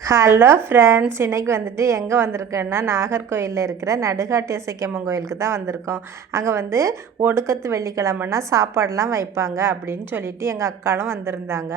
Hello friends, இன்றைக்கி வந்துட்டு எங்கே வந்திருக்கேன்னா நாகர்கோயிலில் இருக்கிற நடுகாட்டு இசக்கியம்மன் கோயிலுக்கு தான் வந்திருக்கோம். அங்கே வந்து ஒடுக்கத்து வெள்ளிக்கிழமைனா சாப்பாடெலாம் வைப்பாங்க அப்படின்னு சொல்லிட்டு எங்கள் அக்காலும் வந்திருந்தாங்க.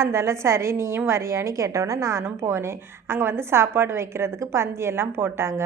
அந்தால சரி நீயும் வரியான்னு கேட்டோன்னே நானும் போனேன். அங்கே வந்து சாப்பாடு வைக்கிறதுக்கு பந்தியெல்லாம் போட்டாங்க.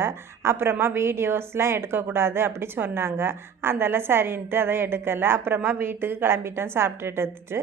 அப்புறமா வீடியோஸ்லாம் எடுக்கக்கூடாது அப்படி சொன்னாங்க. அந்தால சரின்ட்டு அதை எடுக்கலை. அப்புறமா வீட்டுக்கு கிளம்பிட்டோம் சாப்பிட்டுட்டு எடுத்துட்டு.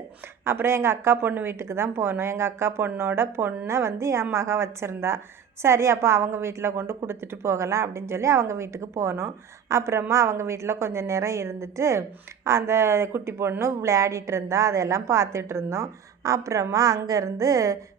அப்புறம் எங்கள் அக்கா பொண்ணு வீட்டுக்கு தான் போனோம். எங்கள் அக்கா பொண்ணோட பொண்ணை வந்து என் மக வச்சுருந்தா. சரி அப்போ அவங்க வீட்டில் கொண்டு கொடுத்துட்டு போகலாம் அப்படின்னு சொல்லி அவங்க வீட்டுக்கு போனோம். அப்புறமா அவங்க வீட்டில் கொஞ்சம் நேரம் இருந்துட்டு அந்த குட்டி பொண்ணு விளையாடிட்டு இருந்தா, அதெல்லாம் பார்த்துட்டு இருந்தோம். அப்புறமா அங்கேருந்து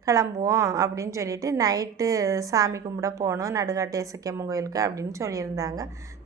கிளம்புவோம் அப்படின்னு சொல்லிட்டு நைட்டு சாமி கும்பிட போனோம் நடுகாட்டு இசக்கியம்மன் கோயிலுக்கு அப்படின்னு சொல்லியிருந்தாங்க.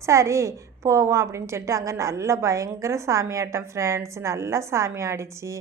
சரி போவோம் அப்படின்னு சொல்லிட்டு அங்கே நல்ல பயங்கர சாமியாட்டம் ஃப்ரெண்ட்ஸ். நல்லா சாமி ஆடிச்சு.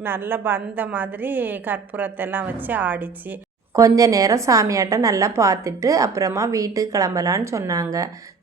நல்லா பந்த மாதிரி கற்பூரத்தெல்லாம் வச்சு ஆடிச்சு. கொஞ்ச நேரம் சாமியாட்டம் நல்லா பார்த்துட்டு அப்புறமா வீட்டுக்கு கிளம்பலான்னு சொன்னாங்க.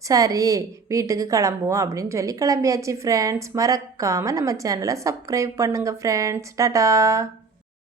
சரி வீட்டுக்கு கிளம்புவோம் அப்படின்னு சொல்லி கிளம்பியாச்சு ஃப்ரெண்ட்ஸ். மறக்காமல் நம்ம சேனலை சப்ஸ்கிரைப் பண்ணுங்கள் ஃப்ரெண்ட்ஸ். டாட்டா.